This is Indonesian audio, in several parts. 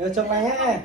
Ya coba ya.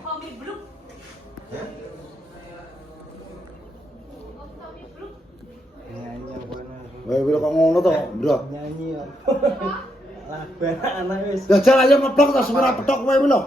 Nyanyi apa Wah, bila kok ngono to, Bro. nyanyi ya. Lagu anak wis. Jajal aja ngeblok ta suara petok kowe lho.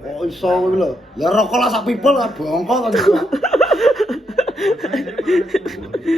Oh iso kowe lho. Ya rokok lah sak pipul lah bongko to iki.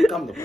Kam to.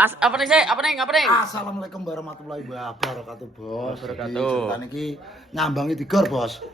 Apa nih sih? Apa nih? Assalamualaikum warahmatullahi wabarakatuh, Bos. Wabarakatuh. Ceritane iki nyambangi Tigor, Bos.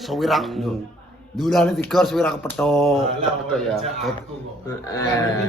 Sewirak lho. Dulane Tigor sewirak kepethuk. Betul ya.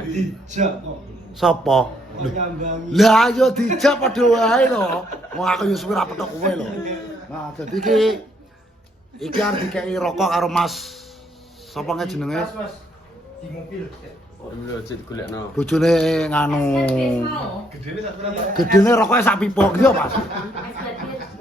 Dijak kok. Sapa? Nyambangi. Lah yo dijak padha wae lho. Wong aku yo sewirak petok kowe lho. Nah, dadi iki arep dikeki rokok karo Mas. Sapa nge jenenge? Di mobil. Lho cek golekno. Bojone nganu. Gedene rokoke sak pipa iki yo, Mas.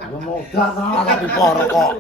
Yo modal ta sak pipa rokok.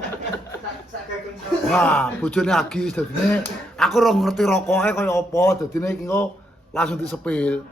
Wah, bojone Agis dadine aku ora ngerti rokoke kaya apa, dadine iki kok langsung disepil.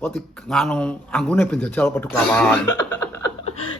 Kok nganu anggone ben jajal padha kawan.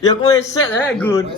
Ya kowe sik Gun.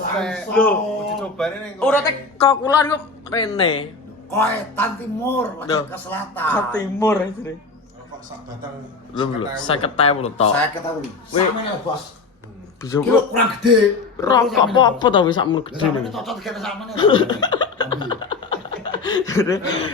Lho, Dicobane ning Urate kokulan kok rene. Koetan timur lagi Duh. ke selatan. Ke timur iki. rokok sak batang. Lho 50.000 lho tok. Saya ketahui. Wih. Samene Bos. Bisa Kilo kurang gede. rokok apa to wis sakmu gede Samene nih. cocok kene samene.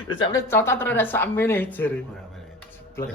Wis sakmu cocok terus sakmene jere.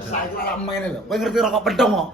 Saiki lah mene lho. Kowe ngerti rokok pedhong kok?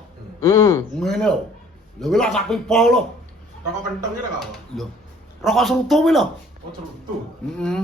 Heeh. Ngene lho. Lho kuwi lah sak pipa lho. Rokok pentong kira gak apa? Lho. Rokok serutu kuwi lho. Oh, cerutu.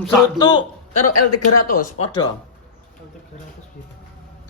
Satu karo L300 padha.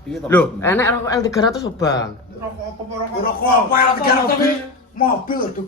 Piye to? Lho, enek rokok L300 lho, Bang. Rokok apa rokok? Rokok apa ya 300 iki? Mobil lho.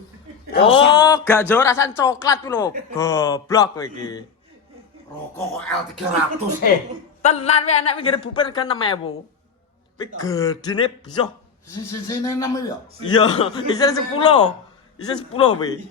Oh, gajo rasan coklat kuwi lho. Goblok kowe iki. Rokok kok L300. Tenan wae enek pinggir bupen kan 6.000. Kuwi gedine bisa. Sisine 6 ya. Iya, isin 10. Isin 10 kuwi.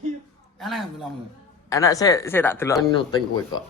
Enak bilamu. Enak saya tak delok nuting kowe kok.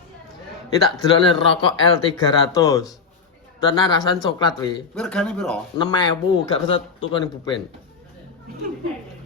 Iki tak delokne rokok L300. Tenan rasan coklat kuwi. Regane piro? 6.000 gak bisa tukang bupen.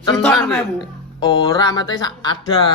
Sitok Tenan. 6.000. Ora mate sak ada.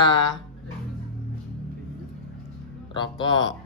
Rokok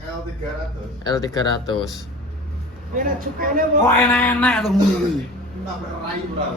L300. L300. Ini cukane Kok enak-enak to iki. Tak berai, Bro.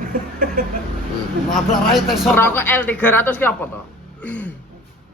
Nabrak rai tesor. Rokok L300 ki apa to?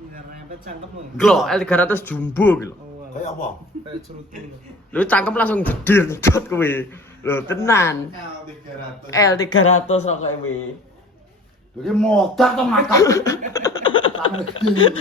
Ngerempet cangkemmu. Glo L300 jumbo ki lho. Kayak apa? Kayak cerutu lho. Lu cangkem langsung jedir njot kowe. Lho tenan. L300. L300 rokok kuwi. Jadi modal to makan. Sampe gede.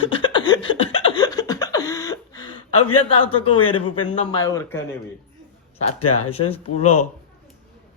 Aku biar tau tuku kowe ada bupen 6.000 regane kuwi. Sada, iso 10.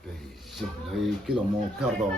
Iso, iki lho modal to.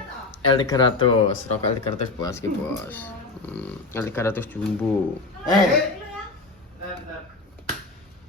L300, rokok L300 bos ki bos. L300 jumbo.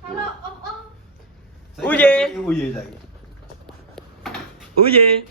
Halo om. Uye. Uye saiki. Uye.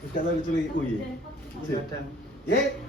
Wis kata diculik uye. Kadang. Ye.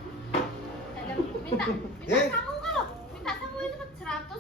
Minta sangu kalau. Minta sangu itu 100.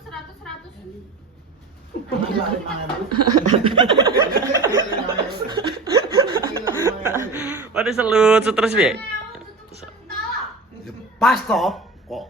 Waduh selut terus piye? Pas to kok.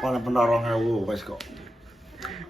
Kono penorong 2000 wis kok.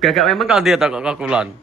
Gagak memang kau dia kok kulon.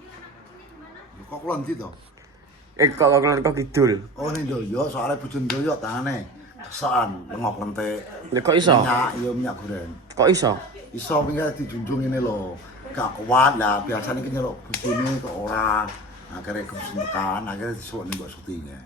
Kok kulon ndi to? Kok kulon kok kidul. Oh ning Ndoyo soalnya bojone Ndoyo tangane kesan lengok lentik. Lha kok iso? Minyak, iya minyak goreng. Kok iso? Iso pinggir dijunjung ini lho. Gak kuat lah, biasanya iki nyeluk bojone kok ora. Akhirnya kesuntukan, akhirnya disuwuk ning mbok syutinge.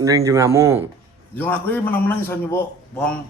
Ning jungamu. Yo aku iki menang-menang iso nyuwuk wong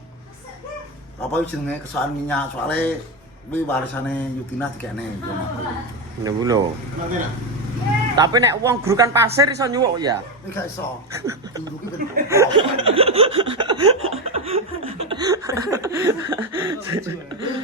apa iki jenenge kesukaan minyak soalnya kuwi warisane Yudina dikene yo aku. Nek lho. Tapi nek wong grukan pasir iso nyuwuk ya. Iki gak iso. Duruke ben.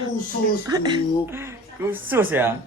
Khusus Bu. Khusus ya.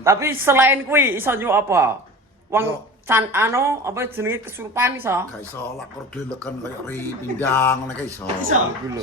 Tapi selain kuwi iso nyuwuk apa? Wong Yo. can apa jenenge kesurupan iso. Gak iso lakor deleken kaya ri pindang ngene iso. Iso yo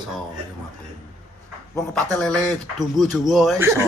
aku. Wong kepate lele dumbu Jawa iso.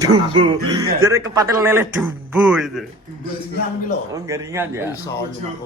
Dumbo. Jadi kepatil lele dumbo itu. Garingan iki lho. Oh garingan ya. Iso yo aku.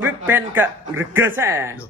Kuwi ben gak greges ae. Lho,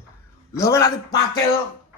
Lha kowe lati patil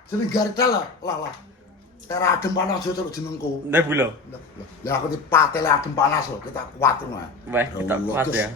jeneng gartel lah. Tera adem panas aja terus jenengku. Nebula. Lah aku dipatil adem panas lho, kita kuat ngono. Wah, kita kuat ya.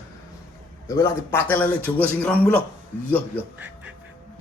Lha kowe lati patil lele Jawa sing rong kuwi lho. Iya.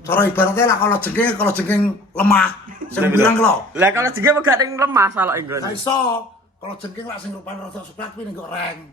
Cara ibaratnya lah kalau jengking lemah, sing bilang lho. Lah kalau jengking gak ning lemah salok enggon. Gak iso. Kalau jengking lah sing rupane rada suklat kuwi ning kok reng.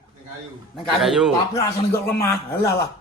Ning kayu. Kayu. Tapi rasane kok lemah. Halah.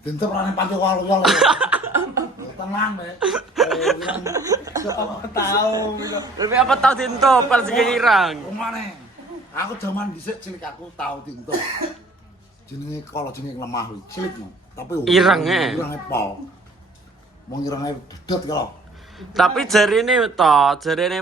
Dintep rane panti wal-wal. Tenang, Mek. Tapi apa tau dintop pas jengking irang? Omane. Aku jaman dhisik cilik aku tau dintep. Jenenge kalau jengking lemah kuwi, cilik no. Tapi Irange pol. Mau irange dedot kalau. Tapi jarine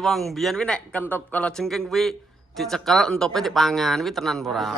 wong biyen kuwi nek kentop kalau jengking kuwi dicekel entope dipangan kuwi tenan apa ora?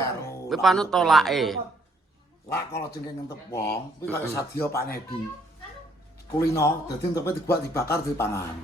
Kuwi panut tolake. Lah kalau jengking ngentep wong, kuwi kaya sadya Pak Nedi. Kulino, dadi entope dibuat dibakar dipangan.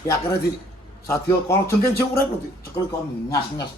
Ki akhire di sadya kalau jengking sing urip lho dicekel kon nyas-nyas.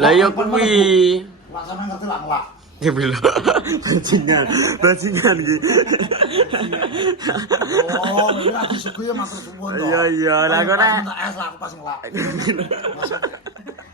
Lah ya kuwi. Lah sampe ngerti lah ngelak. Ya bilo. Bajingan iki. Oh, iki lagi suguh ya matur suwun to. Iya, lah kok nek es lah aku pas ngelak.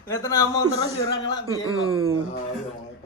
Nek ngomong terus ya ora ngelak piye kok.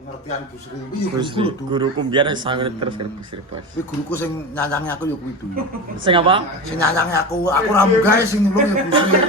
Pengertian Busri. guruku biar sangat terus bos. Kuwi guruku sing nyanyangi aku ya kuwi dulu. Sing apa? Sing nyanyangi aku ra mugahe sing nyulung ya Busri.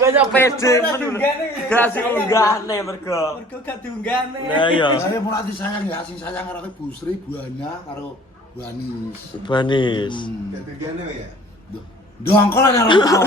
Wis pede men. Gak sing unggahne mergo. Mergo gak diunggahne. Lah iya. Saya mulai disayang ya, sing sayang karo Busri, Buana karo Buanis. Banis. Ketinggiannya ya? Dongkol ora tau.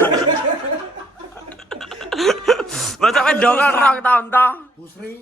Baca men dongkol 2 tahun ta. Busri.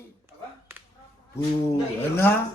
Bu Ena.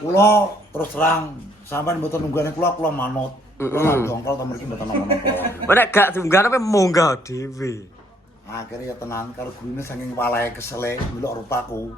Kula terus terang sampean mboten nunggane kula manut. Kula dongkol to mriki mboten napa-napa. Nek gak diunggah apa munggah dhewe. Akhirnya ya tenan karo gurune saking walahe kesele ndelok rupaku.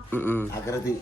Akhirnya di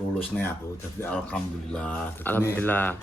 lulusne aku. Jadi alhamdulillah. Alhamdulillah.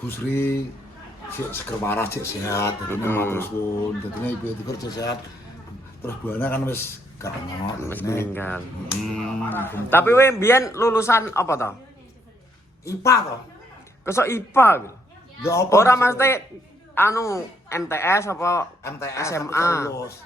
Busri sik seger waras, sik sehat, dadi matur suwun. Dadine ibu kerja sehat. Terus Buana kan wis gak ono, Wis meninggal. Tapi Tapi we mbiyen lulusan apa to? IPA to. Kesok IPA gitu. Ya apa? Ora mesti anu MTS apa MTS SMA. lulus.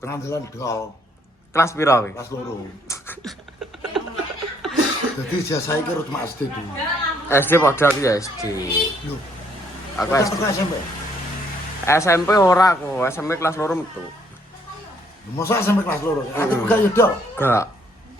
Pengandalan dol Kelas piro kuwi? kelas 2. Jadi jasa iki rut mak SD dulu. SD padha aku ya SD. Lho, Aku kok SD. tekan SMP. SMP ora aku, SMP kelas 2 metu. Mosok SMP kelas 2. Aku buka yo dol. Gak.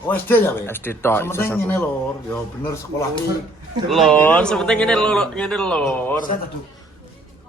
Oh SD ya, Wek? SD tok, Sementing ijazah. ngene lur, ya bener sekolah iki. Lor, sepenting ngene lor. Saya tadi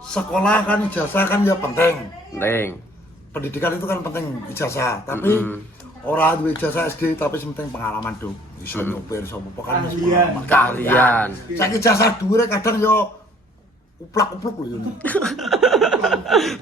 sekolah kan ijazah kan ya penting. Penting. Pendidikan itu kan penting ijazah, tapi ora duwe ijazah SD tapi penting pengalaman dong. Iso nyopir iso apa kan pengalaman. Keahlian. Saiki ijazah dhuwure kadang yo uplak-upluk lho yo.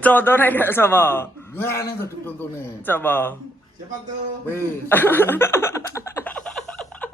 Contohnya kayak sama. Ngene tadi contone. Coba. Siapa tuh? Wis.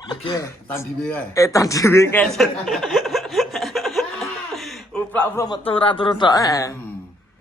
Oke, tandi wae. Etan dhewe keset. Uplak-uplak metu turu tok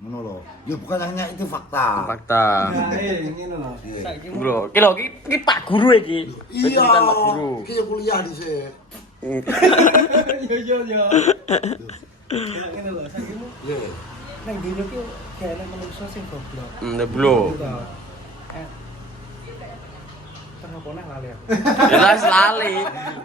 Ngono lho. Ya bukan hanya itu fakta. Fakta. Nah, ngene lho. Saiki Bro, iki Pak Guru iki. Iya. Betul Pak Guru. Iki ya kuliah dhisik. yo. Ya ngene lho, saiki Iya. nang dino ki gak ana menungso sing goblok. Bro. Tengah lali aku. Ya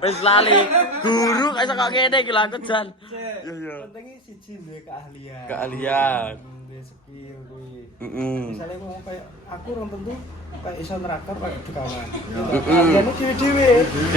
wis lali. Guru kok iso kok ngene iki lho aku jan. Iya. Pentingnya siji duwe keahlian. Keahlian. Duwe skill kuwi. Heeh. Misalnya mau kayak aku orang tentu kayak iso nerakor kayak di kawan. Keahliannya dhewe-dhewe.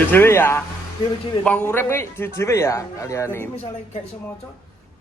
Dhewe ya. Dhewe-dhewe. Wong urip iki dhewe ya Jadi kaliane. misalnya gak iso maca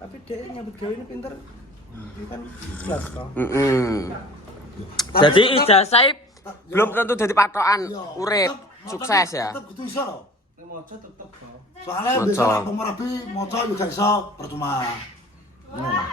tapi dia nyambut gawe ini pinter. Itu kan jelas toh. Jadi ijazah belum tentu jadi patokan Iya. urip sukses ya. Tetep kudu iso lho. Nek maca tetep toh. Soalnya Maca. besok aku merabi maca juga iso percuma.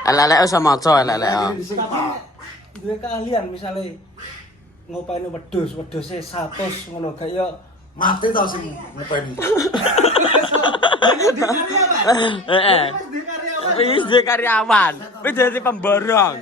Elek-elek usah maca elek-elek. Tapi duwe keahlian misalnya ngopeni wedhus-wedhuse 100 ngono gak yo Mati tau sing ngopeni. Heeh. Wis duwe karyawan. Wis dadi pemborong.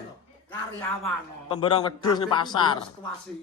Karyawan. Pemborong wedhus ning pasar. Situasi.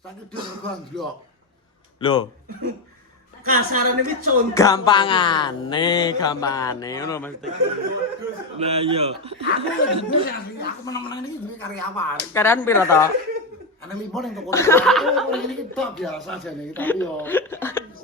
Saiki dhewe rego ndelok. Lho. kasarane iki contoh. Gampangane ngono maksudnya. Lah iya. Aku ya duwe asli, aku menang-menang iki duwe karyawan. Karyan piro to? Ana 5 ning toko. Oh, ini iki tok biasa jane iki tapi yo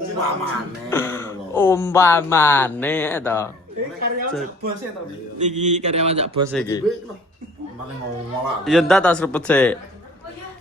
umpamane ngono lho. Umpamane to. Karyawan sak bos e to. Iki karyawan sak bos iki. Paling ngomong lah. Ya entar ta seruput sik.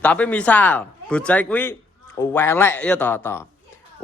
Tapi misal bocah kuwi welek ya to.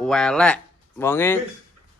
Welek wonge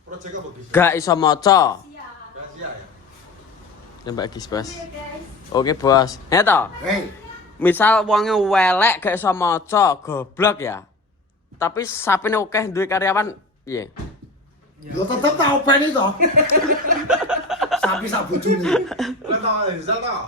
Proyek apa, Gus? gak iso maca. Rahasia ya? Ya Mbak Gis, Bos. Oke, Bos. Ya to. Hei, Misal wonge welek gak iso maca, goblok ya. Tapi sapine akeh duwe karyawan piye? yo tetep tak openi to. Sapi sak bojone. Lo tau ada Rizal tau?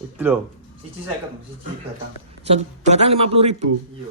Itu lho. Siji 50, siji batang. Satu batang 50.000. Iya.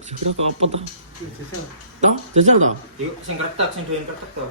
Sekira kok apa to? Jajal. Toh, jajal to? Yuk sing kretek sing doyan kretek to.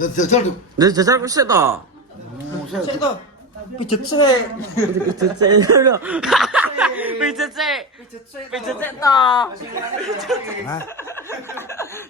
Yo jajal tuh. Jajal ku sik to. Sik to. Pijet sik. Pijet sik lho. Pijet sik. Pijet sik. Pijet sik to. Hah?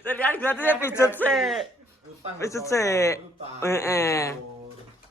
Terlihat gratis pijet sik. Pijet sik.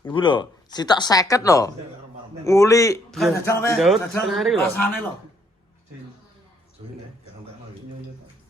Iku lho, sitok 50 lho. Nguli. Kan jajal wae. Daud, Jajal nari lho. rasane lho.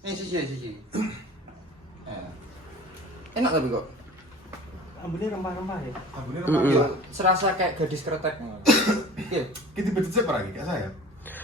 Siji. Enak tapi kok. Ambune rempah-rempah ya. Abune Heeh. Serasa kayak gadis kretek. Iya. Kita betul sih pergi kayak saya.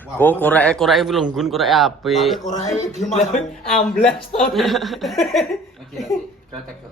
Wah, Kok koreke kuwi lunggun korek Tapi apik. korae gimana aku? Amblas to. Oke, kretek kok.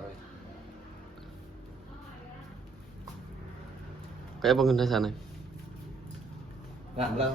Kayak pengendasane. Enggak amblas.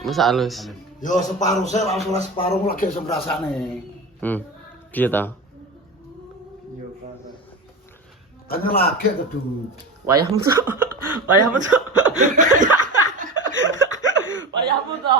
Masa halus. Yo separuh sih langsung separuh lagi iso ngrasane. Piye ta? Yo kata. Kan lagi tuh. Wayahmu to. Wayahmu to. Wayahmu to.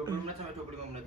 20 menit sampai 25 menit.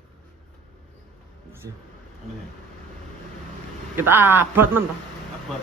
Kita abad men to. Apa?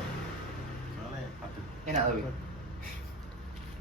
Soalnya aduh. Enak tapi.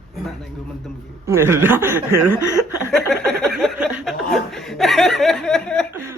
Enak nek nggo mendem iki.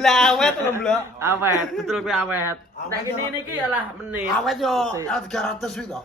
Lah awet lho, Blok. Awet, betul kuwi awet. Nek kene iki ya lah menit. Awet yo L300 kuwi to.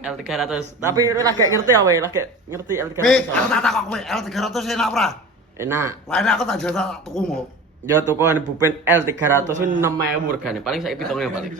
L300. Tapi kowe lagi ngerti ya wae, lagi ngerti Pik, L300. aku tak takok kowe L300 enak ora? Enak. Lain aku tak jasa tak tuku mo. Ya tukuan bupen L300 kuwi 6.000 regane. Paling saiki 7.000 paling.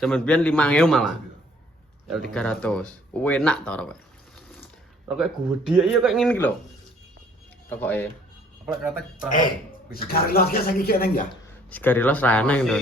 Zaman biyen 5.000 malah. L300. Kuwi enak ta ora kowe? Lah kok gede iya kok ngene iki lho. Tokoke. Apa kretek Sekali lagi saya kiki neng ya. Sigarilos ra eneng to.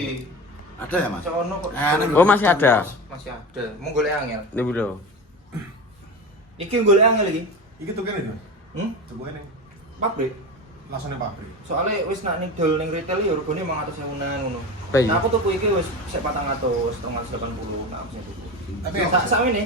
Ada ya mas? Sono kok. Oh masih ada. Masih ada. Mau golek angel. Niku lho. Iki golek angel iki. Iki tuh kene tuh. Coba ini Pabrik. langsung ning pabrik. Soalnya wis nak ning dol ning retail ya regane 500.000-an ngono. Baik. Nah, aku tuku iki wis sik 400, 380 nak aku tuku. Tapi Sak ngene.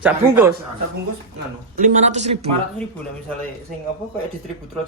Sak bungkus Sak bungkus nganu. 500.000. 500.000 lah misalnya sing apa kayak distributor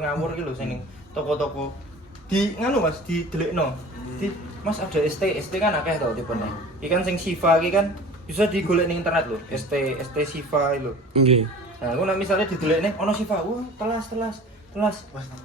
ngawur iki lho sing ning toko-toko. Di nganu Mas, didelekno. Di Mas ada ST kan akeh to tipene. Iki kan sing Siva iki kan bisa digolek ning internet lho. ST Siva iki lho. Nggih. Nah, aku nak misalnya didelekne ono Siva, wah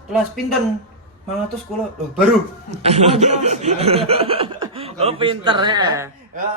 telas pinten 500 kula lho baru. Oh pinter ya. Ya.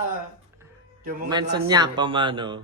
Dia mau Mentionnya apa mano?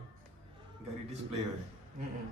enggak di display we. Heeh.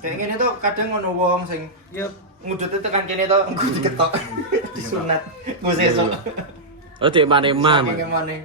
Kayak gini tuh kadang ono wong sing ya ngudute tekan kene to engko diketok disunat nggo sesuk. Oh dik maneman. Maneh.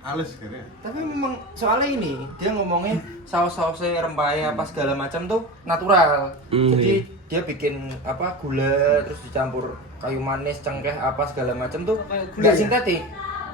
Alis kene. Tapi memang soalnya ini dia ngomongnya saus-sausnya rempahnya apa segala macam tuh natural. Jadi dia bikin apa gula terus dicampur kayu manis, cengkeh apa segala macam tuh nggak sintetik.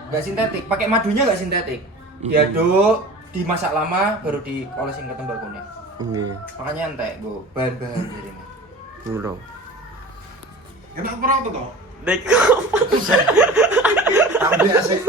Nggak sintetik, pakai madunya nggak sintetik. Diaduk, dimasak lama baru diolesin ke tembakunya. Nggih. Makanya entek, Bu. Bahan-bahan dari ini. Ngono. Enak apa ora to? Dek. Tapi asik.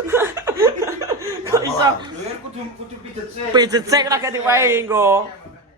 Kok iso Lho kudu pijet sih. pijet sik ra ganti wae engko.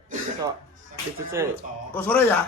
Kok pijet sik. Kok sore ya?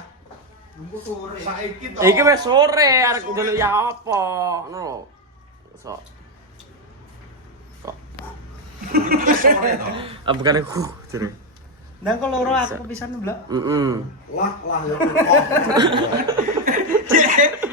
Saiki to. Iki wis sore arek ndelok ya apa, ngono. Sok. Kok. Ah bukan jere. Nang kok loro aku pisan, Blok. Heeh. Lah ya.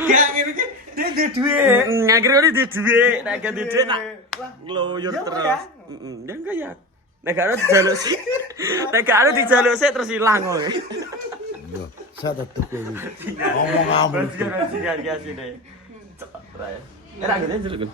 Gak ngene iki Dia di duit. Ngakir kali di duit, nek gak di duit nak ngeloyor Ya, terus. ya. Ya enggak ya. Nek gak ada dijaluk sih. Nek gak ada dijaluk sih terus hilang kok. Yo, saya tetep kowe. Ngomong ampun. Kasih deh. Era gede jelek kan.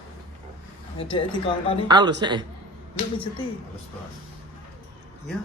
Ngedek dikongkoni. Halus ya. Lu pijeti. Iya.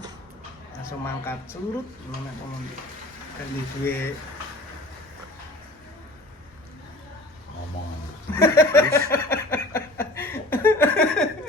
Langsung mangkat surut mana ngomong. Kan di duit. Ngomong.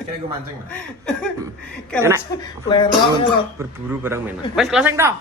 Kira gue mancing lah. Kalau Enak. flare Berburu barang menak. Wes closing toh.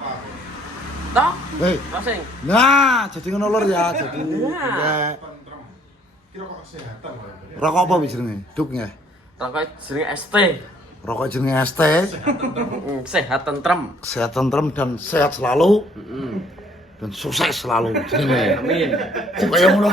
Toh? Hei, Closing. nah jadi ngono lur ya, jadi Nah. Kira kok kesehatan lah. rokok apa wis jenenge? Duk ya. Rokok jenenge ST. Rokok jenenge ST, Sehat tentrem. sehat tentrem dan sehat selalu dan sukses selalu jenenge. Amin. Pokoknya ngono.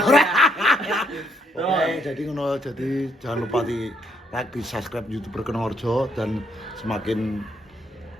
Oke, jadi ngono, jadi jangan lupa di like, di subscribe YouTube Rekenongorjo dan semakin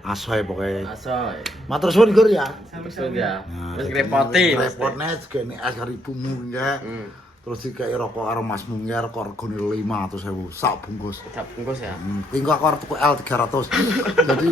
asoy pokoknya. Asoy. Matur suwun Gur ya. Maksud ya. Nah, Wis jadi ngrepoti. repotnya juga ini es karibumu enggak. Terus dikai rokok karo masmu enggak rokok regane 500.000 sak bungkus. Cap bungkus ya. Tinggal aku arep tuku L300. Jadi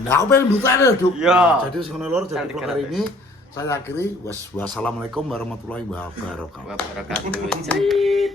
ndak pengen butane, Duk. Iya. Jadi sing ngono lur, jadi L300. vlog hari ini saya akhiri. Wassalamualaikum warahmatullahi wabarakatuh. Wabarakatuh. Cerit.